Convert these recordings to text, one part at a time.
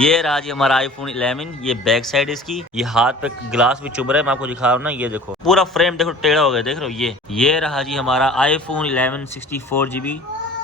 ये रहा जी हमारा iPhone 11। ये बैक साइड इसकी, ये हाथ पे ग्लास भी चुभ रहा है, मैं आपको दिखा रहा हूँ ना। ये देखो पूरा फ्रेम देखो टेढ़ा हो गया, देख रहे हो। ये रहा जी हमारा iPhone 11 64GB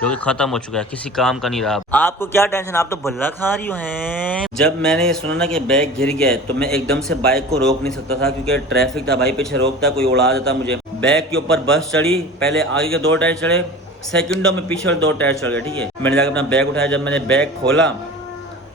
जो कि खत्म हो चुका है, किसी काम का नहीं रहा। आपको क्या टेंशन, आप तो भल्ला खा रही हो हैं। जब मैंने ये सुना ना कि बैग गिर गया है तो मैं एकदम से बाइक को रोक नहीं सकता था, क्योंकि ट्रैफिक था भाई, पीछे रोकता कोई उड़ा देता मुझे। बैग के ऊपर बस चढ़ी, पहले आगे के 2 टायर चढ़े, सेकंडों में पीछे वाले 2 टायर चढ़ गए। ठीक है, मैंने जाकर अपना बैग उठाया। जब मैंने बैग खोला,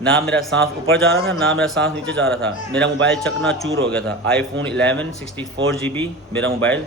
ना मेरा सांस ऊपर जा रहा था ना मेरा सांस नीचे जा रहा था, मेरा मोबाइल चकनाचूर हो गया था। iPhone 11 64GB मेरा mobile.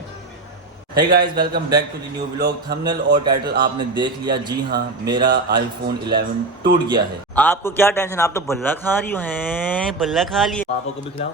Hey guys, welcome back to the new vlog. Thumbnail और टाइटल आपने देख लिया। जी हाँ, मेरा iPhone 11 टूट गया है। आपको क्या टेंशन, आप तो भल्ला खा रही हो हैं, भल्ला खा लिए। पापा को भी खिलाओ।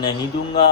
नहीं दूंगा।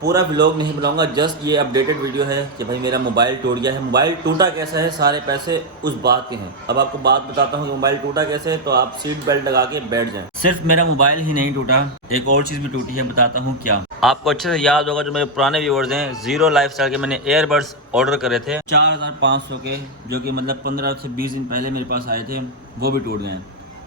पूरा व्लॉग नहीं बनाऊंगा, जस्ट ये अपडेटेड वीडियो है कि भाई मेरा मोबाइल टूट गया है। मोबाइल टूटा कैसा है, सारे पैसे उस बात के हैं। अब आपको बात बताता हूँ कि मोबाइल टूटा कैसे है, तो आप सीट बेल्ट लगा के बैठ जाएं। सिर्फ मेरा मोबाइल ही नहीं टूटा, एक और चीज भी टूटी है, बताता हूँ क्या। आपको अच्छे से याद होगा, जो मेरे पुराने व्यूअर्स हैं, जीरो लाइफस्टाइल के मैंने एयरबड्स ऑर्डर करे थे 4500 के, जो कि मतलब 15 से 20 दिन पहले मेरे पास आए थे, वो भी टूट गए।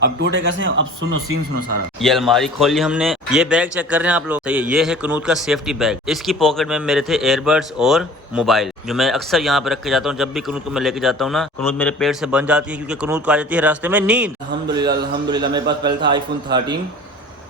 अब टूटे कैसे हैं, अब सुनो सीन सुनो सारा। ये अलमारी खोल ली हमने, ये बैग चेक कर रहे हैं आप लोग, सही है। ये है कनूद का सेफ्टी बैग। इसकी पॉकेट में मेरे थे एयरबड्स और मोबाइल, जो मैं अक्सर यहाँ पे रख के जाता हूँ। जब भी कनूद को मैं लेके जाता हूँ ना, कनूद मेरे पेट से बन जाती है, क्योंकि कनूद को आ जाती है रास्ते में नींद। अल्हम्दुलिल्लाह मेरे पास पहले था iPhone 13,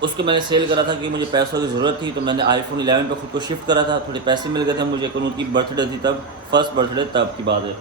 उसको मैंने सेल करा था क्योंकि मुझे पैसों की ज़रूरत थी, तो मैंने iPhone 11 पे खुद को शिफ्ट करा था। थोड़े पैसे मिल गए थे मुझे, कनूद की बर्थडे थी तब, फर्स्ट बर्थडे तब की बात है।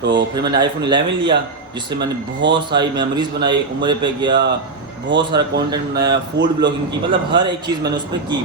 तो फिर मैंने iPhone 11 लिया, जिससे मैंने बहुत सारी मेमोरीज़ बनाई, उम्र पे गया, बहुत सारा कंटेंट बनाया, फूड ब्लॉगिंग की, मतलब हर एक चीज़ मैंने उस पर की।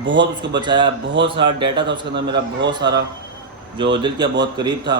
बहुत उसको बचाया, बहुत सारा डाटा था उसके अंदर मेरा, बहुत सारा जो दिल के बहुत करीब था,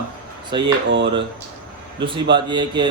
सही है। और दूसरी बात यह है कि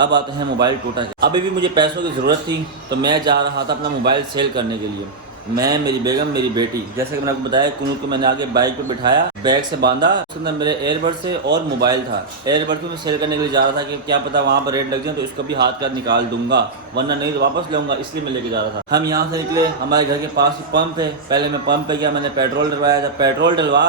अब आते हैं मोबाइल टूटा है। अभी भी मुझे पैसों की ज़रूरत थी, तो मैं जा रहा था अपना मोबाइल सेल करने के लिए। मैं, मेरी बेगम, मेरी बेटी, जैसे कि मैंने आपको बताया, कुनूद को मैंने आगे बाइक पर बिठाया, बैग से बांधा, उसके अंदर मेरे एयरबड से और मोबाइल था। एयरबड को मैं सेल करने के लिए जा रहा था कि क्या पता वहाँ पर रेट लग जाए, तो इसको भी हाथ का निकाल दूंगा, वरना नहीं तो वापस लूँगा, इसलिए मैं लेके जा रहा था। हम यहाँ से निकले, हमारे घर के पास ही पंप है। पहले मैं पंप पे गया, मैंने पेट्रोल डलवाया। जब पेट्रोल डलवा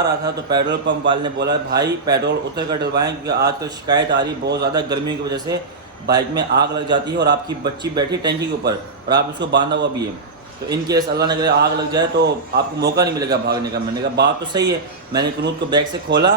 रहा था तो पेट्रोल पंप वाले ने बोला, भाई पेट्रोल उतर कर डलवाएं, क्योंकि आजकल शिकायत आ रही बहुत ज़्यादा, गर्मियों की वजह से बाइक में आग लग जाती है और आपकी बच्ची बैठी टैंकी के ऊपर और आप उसको बांधा हुआ भी है, तो इन केस अल्लाह ने करे आग लग जाए तो आपको मौका नहीं मिलेगा भागने का। मैंने कहा बात तो सही है। मैंने कनूद को बैग से खोला,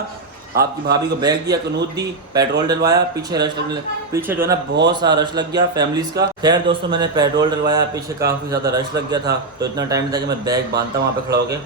आपकी भाभी को बैग दिया, कनूद दी, पेट्रोल डलवाया, पीछे रश लगने, पीछे जो है ना बहुत सारा रश लग गया फैमिलीज़ का। खैर दोस्तों, मैंने पेट्रोल डलवाया, पीछे काफ़ी ज़्यादा रश लग गया था, तो इतना टाइम था कि मैं बैग बांधता वहाँ पर खड़ा हो गया।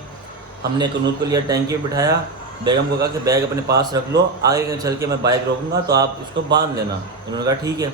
हमने कनूद को लिया, टैंकी पर बिठाया, बेगम को कहा कि बैग अपने पास रख लो, आगे कहीं चल के मैं बाइक रोकूंगा तो आप इसको बांध लेना। उन्होंने कहा ठीक है।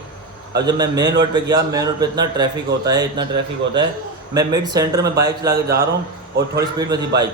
अब जब मैं मेन रोड पे गया, मेन रोड पे इतना ट्रैफिक होता है, इतना ट्रैफिक होता है। मैं मिड सेंटर में बाइक चला के जा रहा हूँ और थोड़ी स्पीड में थी बाइक,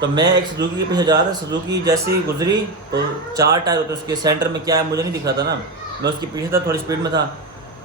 तो मैं एक सुजुकी के पीछे जा रहा था। सुजुकी जैसे ही गुजरी तो 4 टायर होते, उसके सेंटर में क्या है मुझे नहीं दिख रहा था ना, मैं उसके पीछे था, थोड़ी स्पीड में था।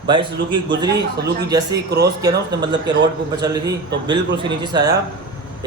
बाइक सुजुकी गुजरी, सुजुकी जैसे ही क्रॉस किया ना उसने, मतलब कि रोड पर चल रही थी, तो बिल्कुल उसके नीचे से आया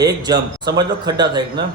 एक जंप, समझ लो खड्डा था एक ना,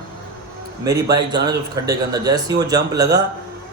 मेरी बाइक जाना था उस खड्डे के अंदर। जैसे ही वो जंप लगा,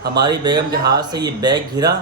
हमारी बेगम के हाथ से ये बैग गिरा,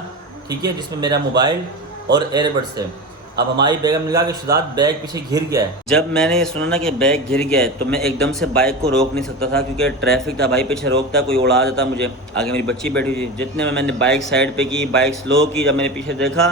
ठीक है, जिसमें मेरा मोबाइल और एयरबड्स थे। अब हमारी बेगम ने कहा कि शुदात बैग पीछे गिर गया है। जब मैंने ये सुना ना कि बैग गिर गया है, तो मैं एकदम से बाइक को रोक नहीं सकता था, क्योंकि ट्रैफिक था भाई, पीछे रोकता कोई उड़ा देता मुझे। आगे मेरी बच्ची बैठी थी, जितने में मैंने बाइक साइड पे की, बाइक स्लो की, जब मैंने पीछे देखा,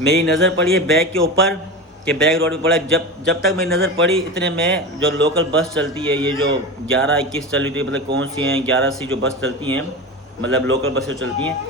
मेरी नज़र पड़ी है बैग के ऊपर कि बैग रोड पे पड़ा। जब तक मेरी नज़र पड़ी, इतने में जो लोकल बस चलती है, ये जो 11-21 चल रही थी, मतलब कौन सी हैं 11 सी जो बस चलती हैं, मतलब लोकल बसें चलती हैं,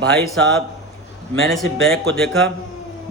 भाई साहब मैंने सिर्फ बैग को देखा,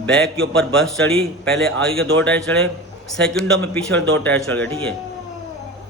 बैग के ऊपर बस चढ़ी, पहले आगे के 2 टायर चढ़े, सेकंडों में पीछे वाले 2 टायर चढ़ गए। ठीक है,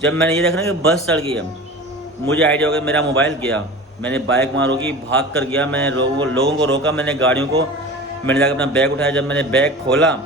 जब मैंने ये देखा ना कि बस चढ़ गई है, मुझे आइडिया हो गया मेरा मोबाइल गया। मैंने बाइक वहाँ रोकी, भाग कर गया, मैंने लोगों को रोका, मैंने गाड़ियों को, मैंने जाकर अपना बैग उठाया। जब मैंने बैग खोला,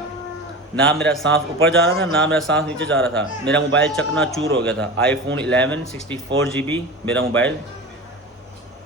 ना मेरा सांस ऊपर जा रहा था ना मेरा सांस नीचे जा रहा था, मेरा मोबाइल चकनाचूर हो गया था। iPhone 11 64GB मेरा मोबाइल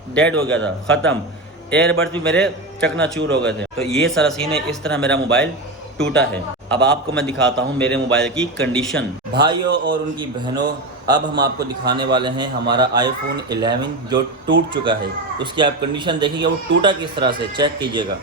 डेड हो गया था, ख़त्म। एयरबड्स भी मेरे चकनाचूर हो गए थे। तो ये सारा सीन है, इस तरह मेरा मोबाइल टूटा है। अब आपको मैं दिखाता हूँ मेरे मोबाइल की कंडीशन। भाइयों और उनकी बहनों, अब हम आपको दिखाने वाले हैं हमारा iPhone 11 जो टूट चुका है। उसकी आप कंडीशन देखिएगा, वो टूटा किस तरह से, चेक कीजिएगा।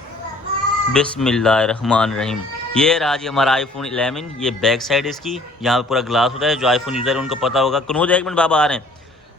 बिस्मिल्लाहिर्रहमानिर्रहीम। ये रहा जी हमारा iPhone 11। ये बैक साइड इसकी, यहाँ पे पूरा ग्लास होता है, जो iPhone यूज़र है उनको पता होगा। कनूद 1 मिनट बाबा आ रहे हैं।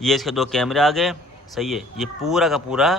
ये इसके 2 कैमरे आ गए, सही है। ये पूरा का पूरा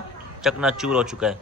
चकनाचूर हो चुका है।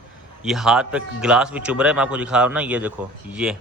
ये हाथ पे गिलास भी चुभ रहा है, मैं आपको दिखा रहा हूँ ना, ये देखो, ये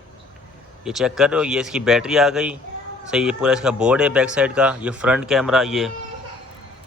चेक कर रहे हो, ये इसकी बैटरी आ गई सही, ये पूरा इसका बोर्ड है बैक साइड का, ये फ्रंट कैमरा ये,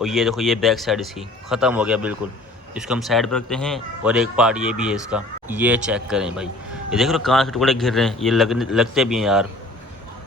और ये देखो ये बैक साइड इसकी ख़त्म हो गया बिल्कुल। इसको हम साइड पर रखते हैं, और एक पार्ट ये भी है इसका, ये चेक करें भाई, ये देख लो कांच के टुकड़े गिर रहे हैं, ये लगते भी हैं यार,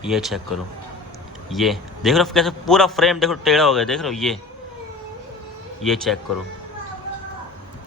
ये चेक करो, ये देख रहे हो कैसे पूरा फ्रेम देखो टेढ़ा हो गया, देख रहे हो ये चेक करो।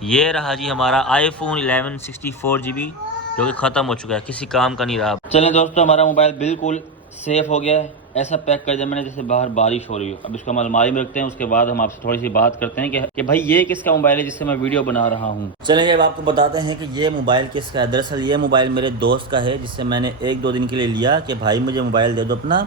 ये रहा जी हमारा आईफोन 11 64 GB जो कि ख़त्म हो चुका है, किसी काम का नहीं रहा। चलें दोस्तों, हमारा मोबाइल बिल्कुल सेफ़ हो गया है, ऐसा पैक कर दिया मैंने जैसे बाहर बारिश हो रही हो। अब इसको हम अलमारी में रखते हैं, उसके बाद हम आपसे थोड़ी सी बात करते हैं कि भाई ये किसका मोबाइल है जिससे मैं वीडियो बना रहा हूँ। चलेंगे अब आपको बताते हैं कि ये मोबाइल किसका है। दरअसल ये मोबाइल मेरे दोस्त का है, जिससे मैंने 1-2 दिन के लिए लिया कि भाई मुझे मोबाइल दे दो अपना,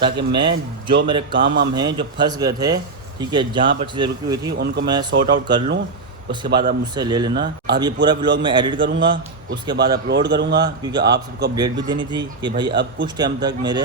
ताकि मैं जो मेरे काम वाम हैं जो फंस गए थे, ठीक है, जहाँ पर चीज़ें रुकी हुई थी उनको मैं सॉर्ट आउट कर लूँ, उसके बाद आप मुझसे ले लेना। अब ये पूरा व्लॉग मैं एडिट करूँगा, उसके बाद अपलोड करूँगा, क्योंकि आप सबको अपडेट भी देनी थी कि भाई अब कुछ टाइम तक मेरे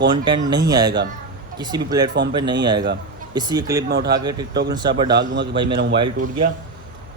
कंटेंट नहीं आएगा, किसी भी प्लेटफॉर्म पे नहीं आएगा। इसी क्लिप में उठा के टिकटॉक इंस्टा पर डाल दूँगा कि भाई मेरा मोबाइल टूट गया,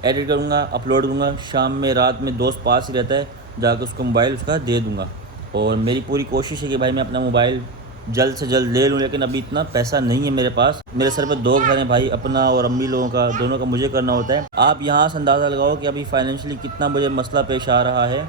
एडिट करूँगा, अपलोड करूँगा, शाम में रात में दोस्त पास ही रहता है, जाकर उसको मोबाइल उसका दे दूँगा। और मेरी पूरी कोशिश है कि भाई मैं अपना मोबाइल जल्द से जल्द ले लूँ, लेकिन अभी इतना पैसा नहीं है मेरे पास। मेरे सर पे 2 घर हैं भाई, अपना और अम्मी लोगों का, दोनों का मुझे करना होता है। आप यहाँ से अंदाज़ा लगाओ कि अभी फाइनेंशियली कितना मुझे मसला पेश आ रहा है।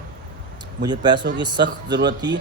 मुझे पैसों की सख्त ज़रूरत थी,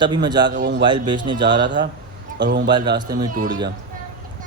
तभी मैं जाकर वो मोबाइल बेचने जा रहा था, और वो मोबाइल रास्ते में ही टूट गया।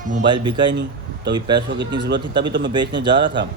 मोबाइल बिका ही नहीं, तो अभी पैसों की इतनी ज़रूरत थी, तभी तो मैं बेचने जा रहा था।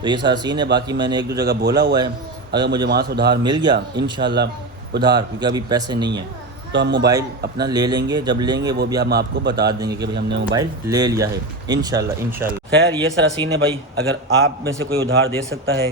तो ये सारा सीन है। बाकी मैंने 1-2 जगह बोला हुआ है, अगर मुझे वहाँ से उधार मिल गया इंशाल्लाह उधार, क्योंकि अभी पैसे नहीं हैं, तो हम मोबाइल अपना ले लेंगे। जब लेंगे वो भी हम आपको बता देंगे कि भाई हमने मोबाइल ले लिया है इंशाल्लाह। खैर ये सारा सीन है भाई। अगर आप में से कोई उधार दे सकता है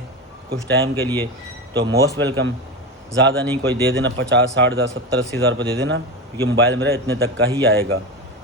कुछ टाइम के लिए तो मोस्ट वेलकम। ज़्यादा नहीं, कोई दे देना 50, 60 हज़ार, 70, 80 हज़ार रुपये दे देना, क्योंकि मोबाइल मेरा इतने तक का ही आएगा।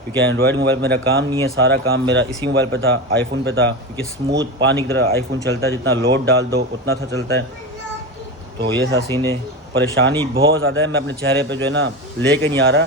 क्योंकि एंड्रॉयड मोबाइल मेरा काम नहीं है, सारा काम मेरा इसी मोबाइल पे था, आईफोन पे था, क्योंकि स्मूथ पानी की तरह आईफोन चलता है, जितना लोड डाल दो उतना सा चलता है। तो ये सारा सीन है। परेशानी बहुत ज़्यादा है, मैं अपने चेहरे पे जो है ना लेके नहीं आ रहा,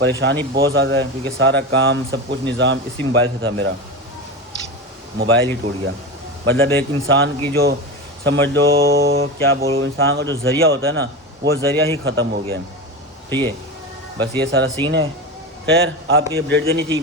परेशानी बहुत ज़्यादा है, क्योंकि सारा काम सब कुछ निज़ाम इसी मोबाइल से था मेरा। मोबाइल ही टूट गया, मतलब एक इंसान की जो समझ लो क्या बोलूँ, इंसान का जो ज़रिया होता है ना, वो ज़रिया ही ख़त्म हो गया है। ठीक है, बस ये सारा सीन है। खैर आपकी अपडेट देनी थी,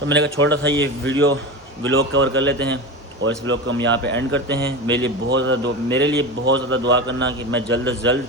तो मैंने कहा छोटा सा ये वीडियो व्लॉग कवर कर लेते हैं, और इस व्लॉग को हम यहाँ पे एंड करते हैं। मेरे लिए बहुत ज़्यादा दुआ करना कि मैं जल्द से जल्द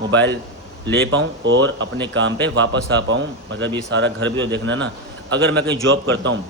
मोबाइल ले पाऊँ और अपने काम पे वापस आ पाऊँ। मतलब ये सारा घर भी तो देखना ना। अगर मैं कहीं जॉब करता हूँ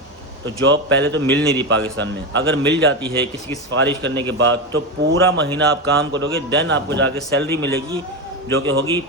तो जॉब पहले तो मिल नहीं रही पाकिस्तान में, अगर मिल जाती है किसी की सिफारिश करने के बाद तो पूरा महीना आप काम करोगे, देन आपको जाके सैलरी मिलेगी जो कि होगी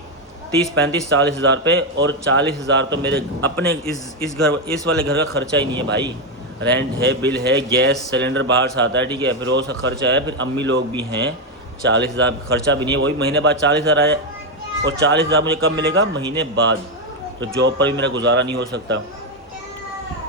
30, 35, 40 हज़ार रुपये। और 40 हज़ार तो मेरे अपने इस वाले घर का खर्चा ही नहीं है भाई। रेंट है, बिल है, गैस सिलेंडर बाहर से आता है, ठीक है, फिर वो सा खर्चा है, फिर अम्मी लोग भी हैं, 40 हज़ार खर्चा भी नहीं है। वही महीने बाद 40 हज़ार आए, और 40 हज़ार मुझे कब मिलेगा? महीने बाद। तो जॉब पर भी मेरा गुजारा नहीं हो सकता।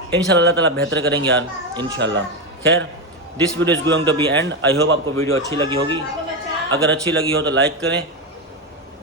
इंशाल्लाह अल्लाह ताला बेहतर करेंगे यार, इंशाल्लाह। खैर this video is going to be end. I hope आपको वीडियो अच्छी लगी होगी। अगर अच्छी लगी हो तो लाइक करें,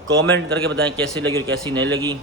कमेंट करके बताएं कैसी लगी और कैसी नहीं लगी।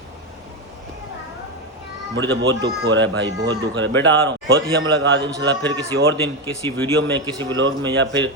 मुझे तो बहुत दुख हो रहा है भाई, बहुत दुख हो रहा है। बेटा आ रहा हूँ, होती है मुलाकात इंशाल्लाह फिर किसी और दिन, किसी वीडियो में, किसी व्लॉग में, या फिर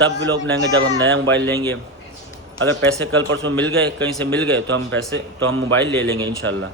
तब व्लॉग बनाएंगे जब हम नया मोबाइल लेंगे। अगर पैसे कल परसों मिल गए, कहीं से मिल गए, तो हम मोबाइल ले लेंगे इंशाल्लाह।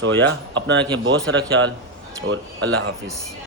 सो या अपना रखें बहुत सारा ख्याल, और अल्लाह हाफिज़।